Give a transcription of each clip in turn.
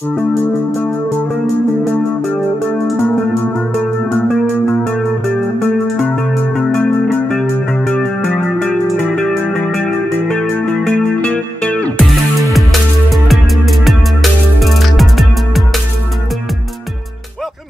Welcome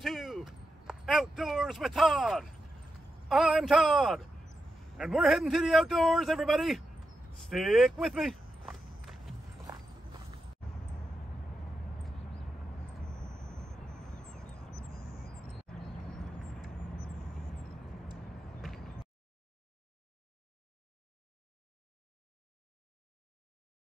to Outdoors with Todd. I'm Todd, and we're heading to the outdoors, everybody. Stick with me.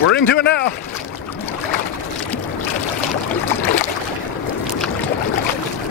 We're into it now.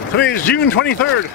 Today is June 23rd,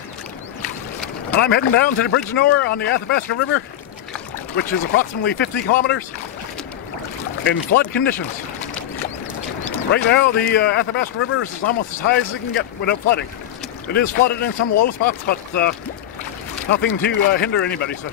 and I'm heading down to the Bridge of Nowhere on the Athabasca River, which is approximately 50 kilometers in flood conditions. Right now, the Athabasca River is almost as high as it can get without flooding. It is flooded in some low spots, but nothing to hinder anybody. So,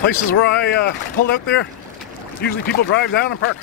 places where I pulled out there, usually people drive down and park.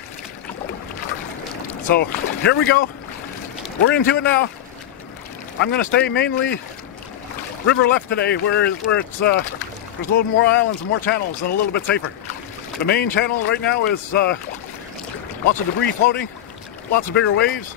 So here we go. We're into it now. I'm going to stay mainly river left today, where it's there's a little more islands and more channels and a little bit safer. The main channel right now is lots of debris floating, lots of bigger waves,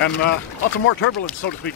and lots of more turbulence, so to speak.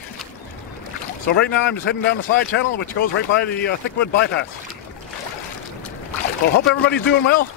So right now I'm just heading down the side channel, which goes right by the Thickwood bypass. So hope everybody's doing well.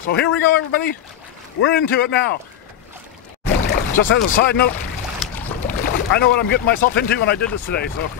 So here we go, everybody. We're into it now. Just as a side note, I know what I'm getting myself into when I did this today, so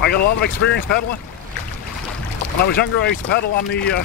I got a lot of experience paddling. When I was younger, I used to paddle on the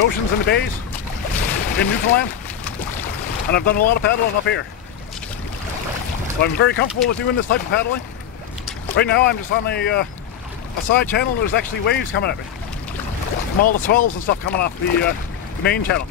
oceans and the bays in Newfoundland, and I've done a lot of paddling up here. So I'm very comfortable with doing this type of paddling. Right now I'm just on a side channel, and there's actually waves coming at me from all the swells and stuff coming off the main channel.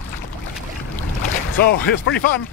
So it's pretty fun,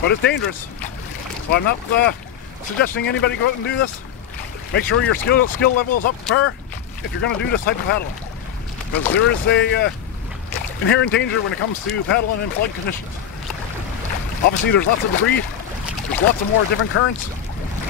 but it's dangerous. So I'm not suggesting anybody go out and do this. Make sure your skill level is up to par if you're going to do this type of paddling, because there is a inherent danger when it comes to paddling in flood conditions. Obviously there's lots of debris, there's lots of more different currents,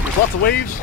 there's lots of waves,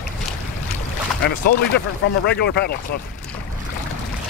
and it's totally different from a regular paddle. So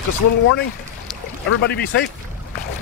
just a little warning, everybody be safe.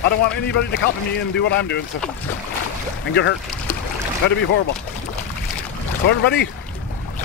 I don't want anybody to copy me and do what I'm doing and get hurt. That'd be horrible. So everybody,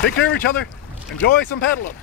take care of each other, enjoy some paddling.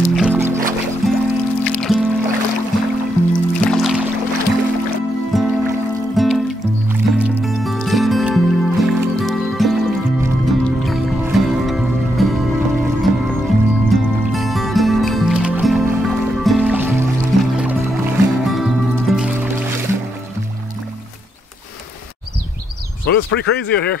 pretty crazy out here.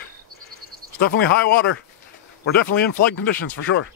It's definitely high water. We're definitely in flood conditions for sure.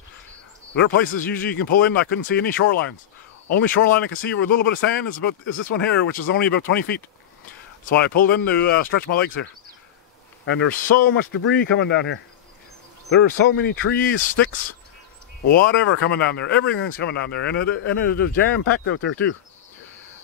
There are places usually you can pull in. I couldn't see any shorelines. Only shoreline I can see with a little bit of sand is this one here, which is only about 20 feet. So I pulled in to stretch my legs here. And there's so much debris coming down here. There are so many trees, sticks, whatever coming down there. Everything's coming down there, and it is jam-packed out there too.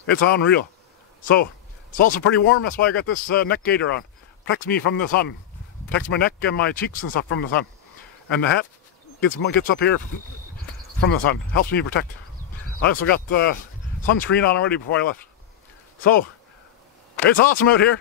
It's unreal. So it's also pretty warm. That's why I got this neck gaiter on. Protects me from the sun. Protects my neck and my cheeks and stuff from the sun. And the hat gets up here from the sun. Helps me protect. I also got sunscreen on already before I left. So it's awesome out here,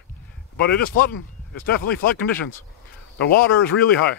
but it is flooding. It's definitely flood conditions. The water is really high.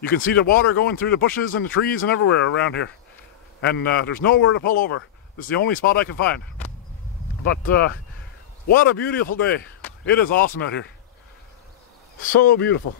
You can see the water going through the bushes and the trees and everywhere around here. And there's nowhere to pull over. This is the only spot I can find. But what a beautiful day. It is awesome out here. So beautiful.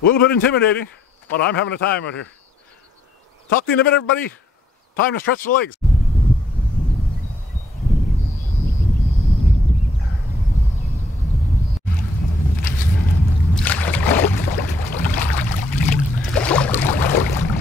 A little bit intimidating, but I'm having a time out here. Talk to you in a bit, everybody. Time to stretch the legs.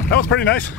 That was pretty nice.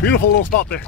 Beautiful little spot there.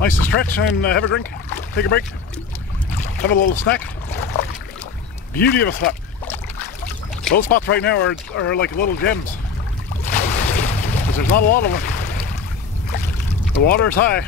Nice to stretch and have a drink, take a break, have a little snack. Beauty of a spot. Those spots right now are like little gems, because there's not a lot of them. The water is high.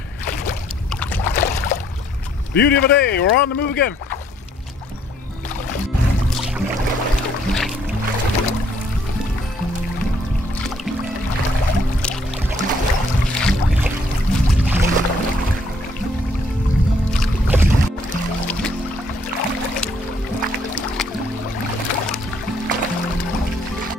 Beauty of a day. We're on the move again.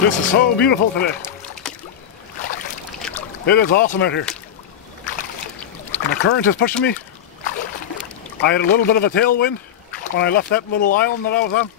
This is so beautiful today. It is awesome out here. And the current is pushing me. I had a little bit of a tailwind when I left that little island that I was on.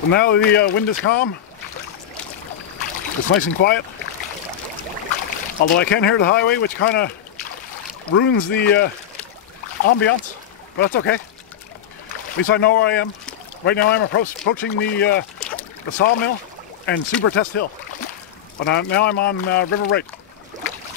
But now the wind is calm. It's nice and quiet. Although I can hear the highway, which kind of ruins the ambiance, but that's okay. At least I know where I am. Right now I'm approaching the sawmill and Super Test Hill. But now I'm on River Right.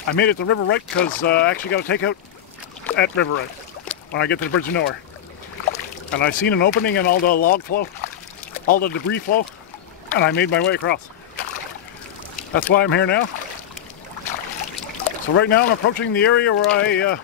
I made it to River Right because I actually got a takeout at River Right when I get to the Bridge of Nowhere. And I seen an opening in all the log flow, all the debris flow, and I made my way across. That's why I'm here now. So right now I'm approaching the area where I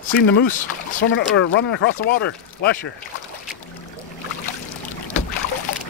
seen the moose swimming or running across the water last year.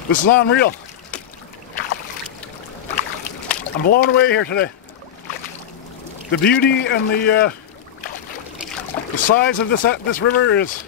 This is unreal. I'm blown away here today. The beauty and the size of this river is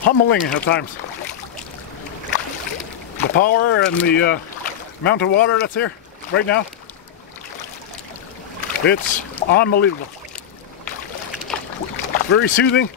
humbling at times. The power and the amount of water that's here right now, it's unbelievable. Very soothing.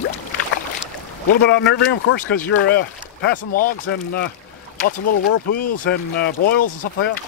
A little bit unnerving, of course, because you're passing logs and lots of little whirlpools and boils and stuff like that.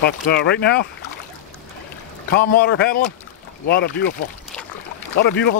But right now, calm water paddling. What a beautiful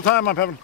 time I'm having.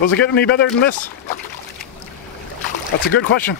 Does it get any better than this? That's a good question.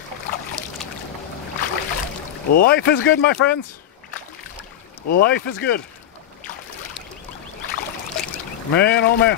Life is good, my friends. Life is good. Man, oh man.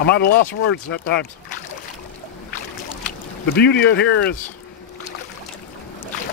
I'm at a loss of words at times. The beauty out here is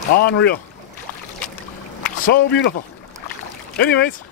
unreal. So beautiful. Anyways,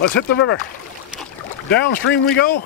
let's hit the river. Downstream we go.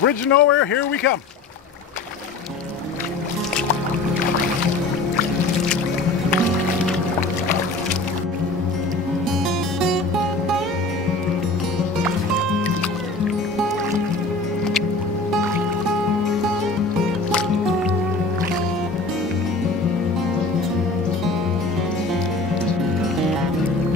Bridge of Nowhere, here we come.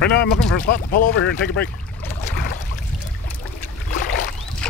Right now I'm looking for a spot to pull over here and take a break.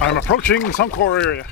I'm approaching Suncor area.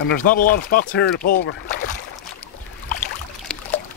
And there's not a lot of spots here to pull over.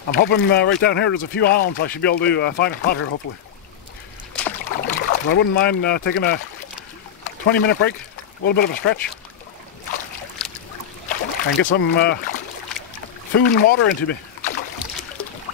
I'm hoping right down here there's a few islands I should be able to find a spot here, hopefully. So I wouldn't mind taking a 20-minute break, a little bit of a stretch, and get some food and water into me,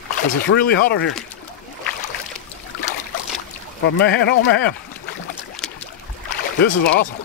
because it's really hot out here. But man, oh man, this is awesome.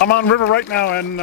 I'm on river right now, and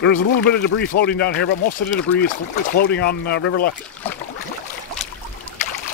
there's a little bit of debris floating down here, but most of the debris is floating on river left.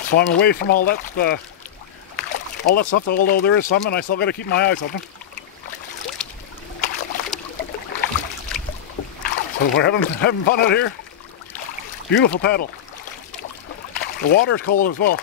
So I'm away from all that stuff, although there is some, and I still got to keep my eyes open. So we're having fun out here. Beautiful paddle. The water is cold as well.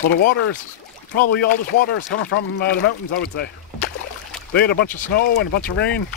So the water is probably, all this water is coming from the mountains, I would say. They had a bunch of snow and a bunch of rain,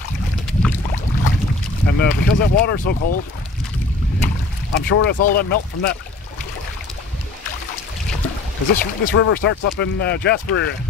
and because that water is so cold, I'm sure that's all that melt from that. Because this river starts up in Jasper area.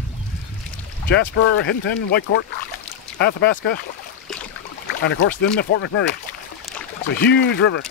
Jasper, Hinton, Whitecourt, Athabasca, and of course then the Fort McMurray. It's a huge river.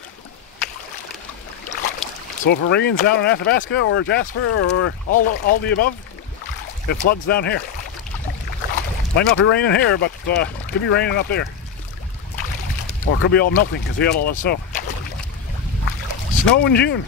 So if it rains down in Athabasca or Jasper or all the above, it floods down here. Might not be raining here, but could be raining up there. Or it could be all melting because we had all that snow. Snow in June.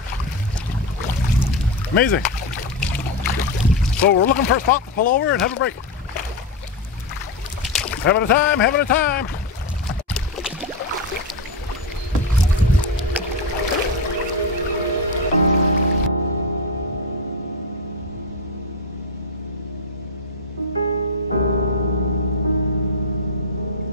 Amazing. So we're looking for a spot to pull over and have a break. Having a time, having a time.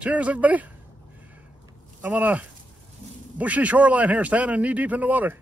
Cheers, everybody. I'm on a bushy shoreline here, standing knee deep in the water.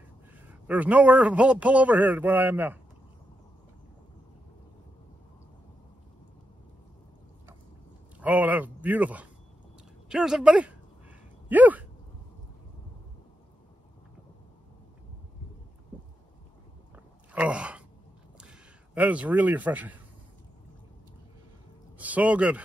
There's nowhere to pull over here where I am now. Oh, that was beautiful. Cheers, everybody. You. Oh, that is really refreshing. So good.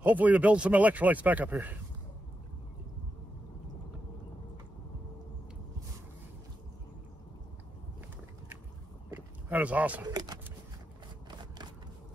Hopefully to build some electrolytes back up here. That is awesome.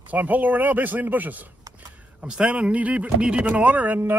So I'm pulled over now, basically in the bushes. I'm standing knee deep in the water, and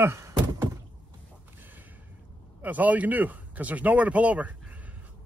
that's all you can do, because there's nowhere to pull over.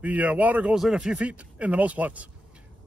The water goes in a few feet in the most spots.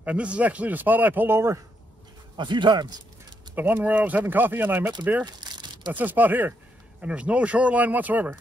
And this is actually the spot I pulled over a few times. The one where I was having coffee and I met the bear. That's this spot here, and there's no shoreline whatsoever.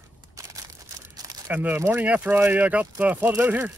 And the morning after I got flooded out here,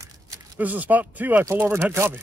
this is a spot too I pulled over and had coffee.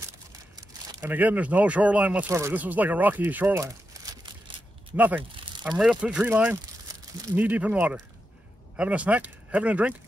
And again, there's no shoreline whatsoever. This was like a rocky shoreline. Nothing. I'm right up to the tree line, knee deep in water. Having a snack, having a drink,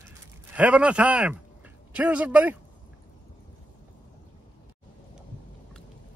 having a time. Cheers, everybody.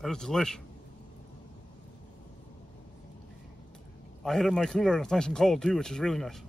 That is delish. I hid it in my cooler, and it's nice and cold too, which is really nice.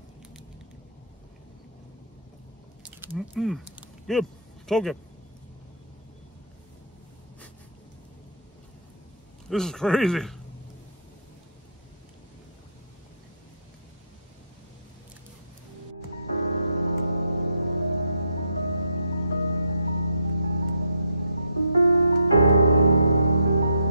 Good. So good. This is crazy.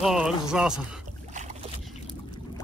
Oh, this is awesome.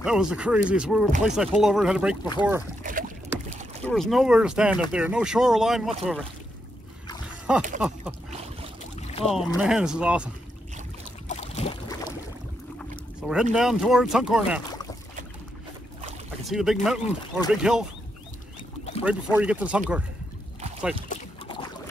That was the craziest place I pulled over and had a break before. There was nowhere to stand up there, no shoreline whatsoever. Oh man, this is awesome. So we're heading down towards Suncor now. I can see the big mountain or big hill right before you get to Suncor. It's like,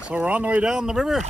so we're on the way down the river.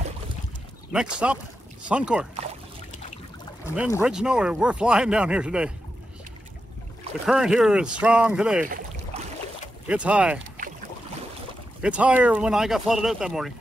Next stop, Suncor. And then Bridge Nowhere. We're flying down here today. The current here is strong today. It's high. It's higher when I got flooded out that morning.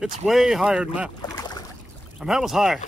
It's way higher than that. And that was high.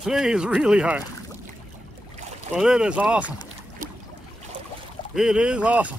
Today is really high. But it is awesome. It is awesome.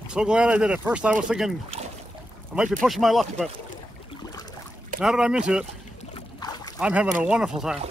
I'm so glad I did it. First I was thinking I might be pushing my luck, but now that I'm into it, I'm having a wonderful time.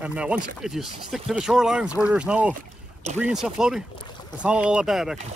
And if you stick to the shorelines where there's no debris and stuff floating, it's not all that bad actually.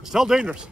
It's still dangerous.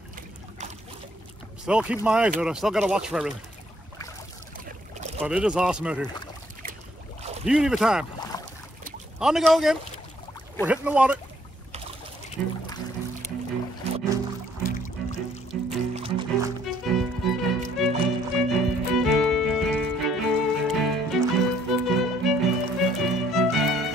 Still keep my eyes out. I've still got to watch for everything. But it is awesome out here. Beauty of a time. On the go again. We're hitting the water.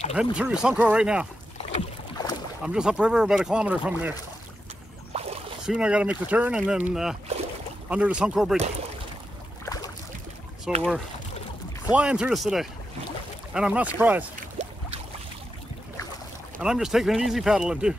I'm heading through Suncor right now. I'm just upriver about 1 kilometer from there. Soon I got to make the turn and then under the Suncor Bridge. So we're flying through this today, and I'm not surprised. And I'm just taking it easy paddling too.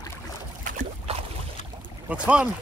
What's fun?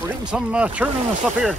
We're getting some churning and stuff here.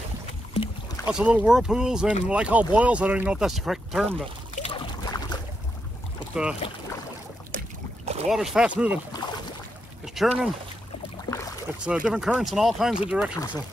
Lots of little whirlpools and what I call boils. I don't even know if that's the correct term, but the water's fast moving. It's churning. It's different currents in all kinds of directions. So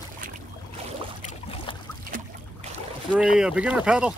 if you're a beginner paddle,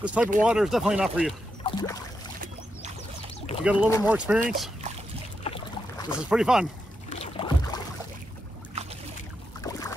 this type of water is definitely not for you. If you got a little bit more experience, this is pretty fun.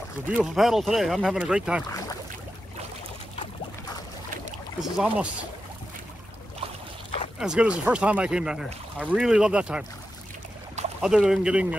It's a beautiful paddle today. I'm having a great time. This is almost as good as the first time I came down here. I really love that time. Other than getting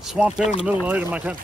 swamped out in the middle of the night in my tent.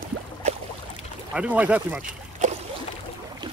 I didn't like that too much.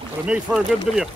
But it made for a good video.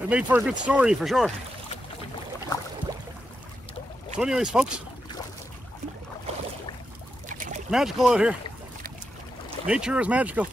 It made for a good story for sure. So anyways, folks, magical out here. Nature is magical.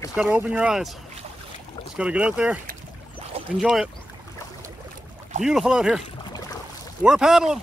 Just got to open your eyes. Just got to get out there, enjoy it. Beautiful out here. We're paddling.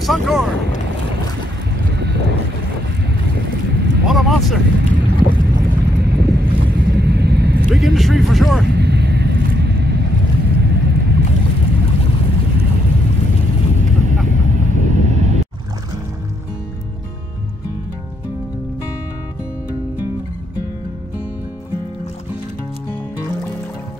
Suncor. What a monster. Big industry for sure.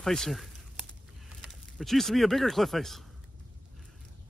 cliff face here, which used to be a bigger cliff face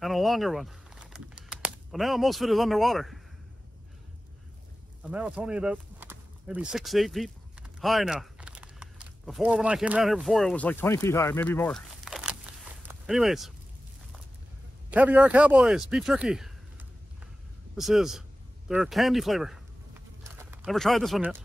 and a longer one. But now most of it is underwater. And now it's only about maybe 6 to 8 feet high now. Before, when I came down here before, it was like 20 feet high, maybe more. Anyways, Caviar Cowboys beef jerky. This is their candy flavor. Never tried this one yet.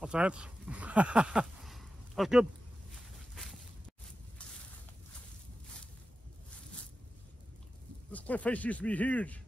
That's nice. That's good. This cliff face used to be huge,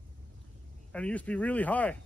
and it used to be really high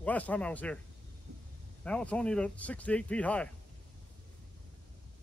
the last time I was here. Now it's only about 6 to 8 feet high.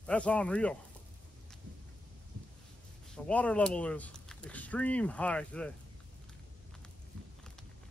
That's unreal. The water level is extreme high today.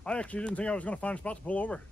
I actually didn't think I was going to find a spot to pull over,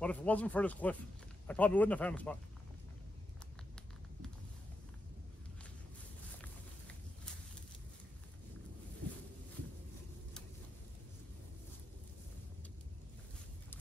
but if it wasn't for this cliff, I probably wouldn't have found a spot.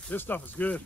This stuff is good.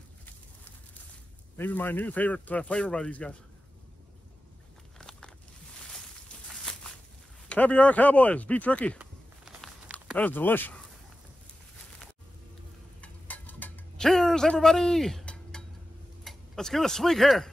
Maybe my new favorite flavor by these guys. Caviar Cowboys beef jerky. That is delicious. Cheers, everybody! Let's get a swig here.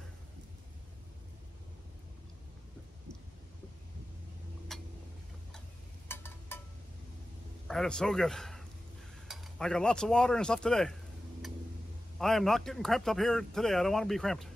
That is so good. I got lots of water and stuff today. I am not getting cramped up here today. I don't want to be cramped.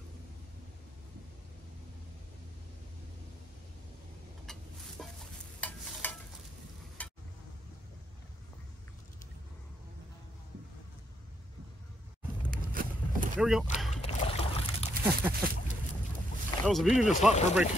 Here we go. That was a beautiful spot for a break.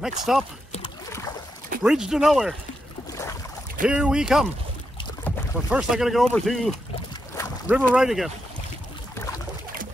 Next stop, Bridge to Nowhere. Here we come. But first I gotta go over to River Right again.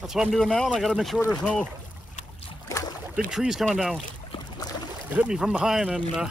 That's what I'm doing now, and I gotta make sure there's no big trees coming down. It hit me from behind and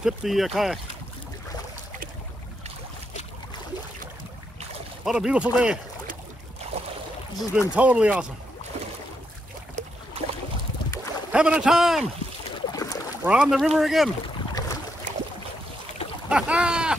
tipped the kayak. What a beautiful day. This has been totally awesome. Having a time. We're on the river again. Ha ha!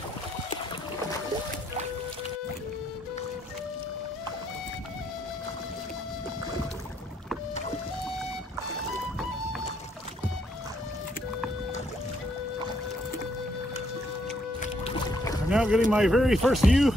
I'm now getting my very first view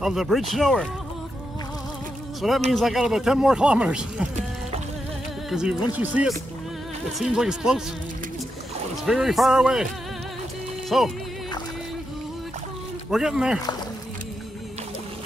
of the Bridge to Nowhere. So that means I got about 10 more kilometers. Because once you see it, it seems like it's close, but it's very far away. So, we're getting there.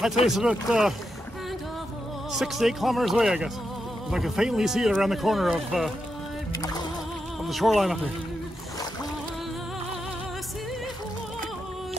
I'd say it's about 6 to 8 kilometers away, I guess. I can faintly see it around the corner of the shoreline up here.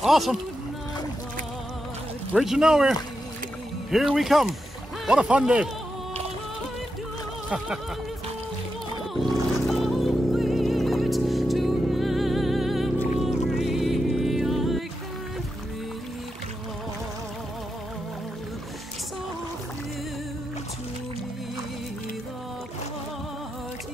Awesome. Bridge to Nowhere. Here we come. What a fun day.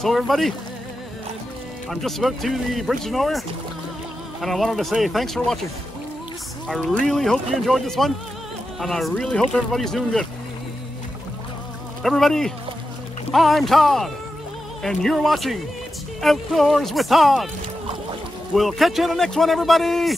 So everybody, I'm just about to the bridge to nowhere, and I wanted to say thanks for watching. I really hope you enjoyed this one, and I really hope everybody's doing good. Everybody, I'm Todd, and you're watching Outdoors with Todd. We'll catch you in the next one, everybody.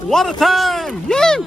What a time! Woo!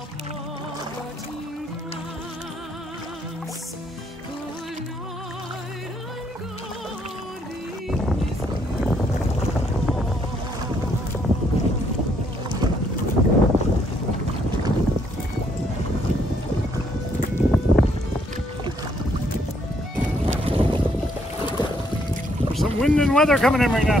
Some wind and weather coming in right now.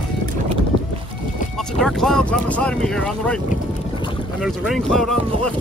Lots of dark clouds on the side of me here on the right. And there's a rain cloud on the left.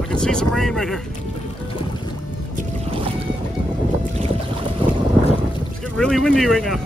I can see some rain right here. It's getting really windy right now.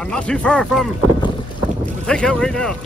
I'm not too far from the takeout right now.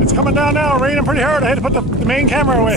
It's coming down now, raining pretty hard. I had to put the main camera away.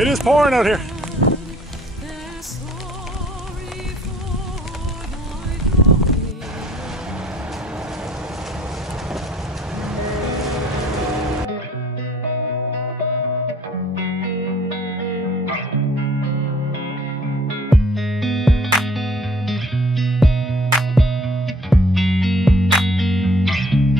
It is pouring out here.